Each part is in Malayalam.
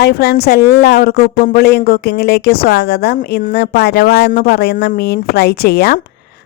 ഹായ് ഫ്രണ്ട്സ്, എല്ലാവർക്കും ഉപ്പും പുളിയും കുക്കിങ്ങിലേക്ക് സ്വാഗതം. ഇന്ന് പരവ എന്ന് പറയുന്ന മീൻ ഫ്രൈ ചെയ്യാം,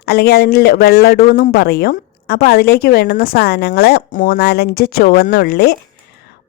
അല്ലെങ്കിൽ അതിന് വെള്ളടു എന്നും പറയും. അപ്പോൾ അതിലേക്ക് വേണ്ടുന്ന സാധനങ്ങൾ 3-4 ചുവന്നുള്ളി,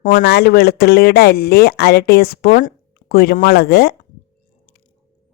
3-4 വെളുത്തുള്ളിയുടെ അല്ലി, 1/2 ടീസ്പൂൺ കുരുമുളക്,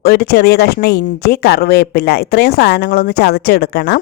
ഒരു ചെറിയ കഷ്ണം ഇഞ്ചി, കറിവേപ്പില. ഇത്രയും സാധനങ്ങളൊന്ന് ചതച്ചെടുക്കണം.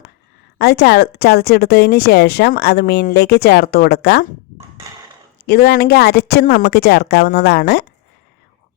അത് ചതച്ചെടുത്തതിന് ശേഷം അത് മീനിലേക്ക് ചേർത്ത് കൊടുക്കാം. ഇത് വേണമെങ്കിൽ അരച്ചും നമുക്ക് ചേർക്കാവുന്നതാണ്.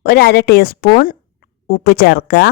1/2 ടീസ്പൂൺ ഉപ്പ് ചേർക്കുക,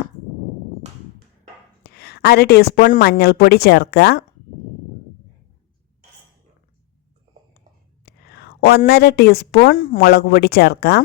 1/2 ടീസ്പൂൺ മഞ്ഞൾപ്പൊടി ചേർക്കുക, 1/2 ടീസ്പൂൺ മുളക് പൊടി ചേർക്കാം.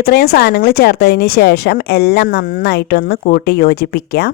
ഇത്രയും സാധനങ്ങൾ ചേർത്തതിന് ശേഷം എല്ലാം നന്നായിട്ടൊന്ന് കൂട്ടി യോജിപ്പിക്കാം.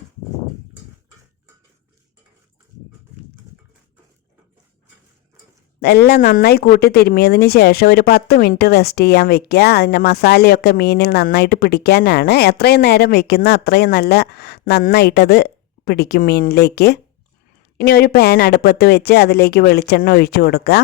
എല്ലാം നന്നായി കൂട്ടി തിരുമിയതിന് ശേഷം ഒരു 10 മിനിറ്റ് റെസ്റ്റ് ചെയ്യാൻ വെക്കുക. അതിൻ്റെ മസാലയൊക്കെ മീനിൽ നന്നായിട്ട് പിടിക്കാനാണ്. എത്രയും നേരം വെക്കുന്ന അത്രയും നന്നായിട്ടത് പിടിക്കും മീനിലേക്ക്. ഇനി ഒരു പാൻ അടുപ്പത്ത് വെച്ച് അതിലേക്ക് വെളിച്ചെണ്ണ ഒഴിച്ചു കൊടുക്കുക.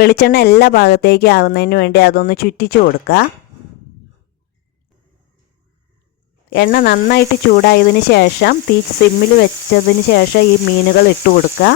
വെളിച്ചെണ്ണ എല്ലാ ഭാഗത്തേക്കും ആകുന്നതിന് വേണ്ടി അതൊന്ന് ചുറ്റിച്ചു കൊടുക്കുക. എണ്ണ നന്നായിട്ട് ചൂടായതിന് ശേഷം തീ സിമ്മിൽ വെച്ചതിന് ശേഷം ഈ മീനുകൾ ഇട്ട് കൊടുക്കുക.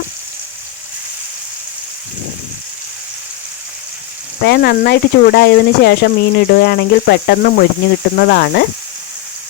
പാൻ നന്നായിട്ട് ചൂടായതിന് ശേഷം മീൻ ഇടുകയാണെങ്കിൽ പെട്ടെന്ന് മുരിഞ്ഞ് കിട്ടുന്നതാണ്.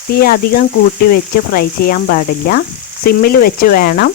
തീ അധികം കൂട്ടി വെച്ച് ഫ്രൈ ചെയ്യാൻ പാടില്ല, സിമ്മിൽ വെച്ച് വേണം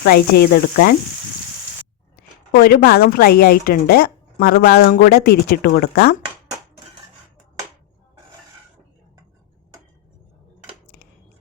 ഫ്രൈ ചെയ്തെടുക്കാൻ. ഇപ്പോൾ ഒരു ഭാഗം ഫ്രൈ ആയിട്ടുണ്ട്, മറുഭാഗം കൂടെ തിരിച്ചിട്ട് കൊടുക്കാം.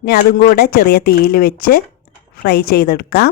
ഇനി അതും കൂടെ ചെറിയ തീയിൽ വെച്ച് ഫ്രൈ ചെയ്തെടുക്കാം.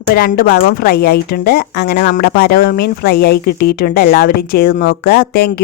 ഇപ്പോൾ 2 ഭാഗം ഫ്രൈ ആയിട്ടുണ്ട്. അങ്ങനെ നമ്മുടെ പരവ മീൻ ഫ്രൈ ആയി കിട്ടിയിട്ടുണ്ട്. എല്ലാവരും ചെയ്ത് നോക്കുക. താങ്ക്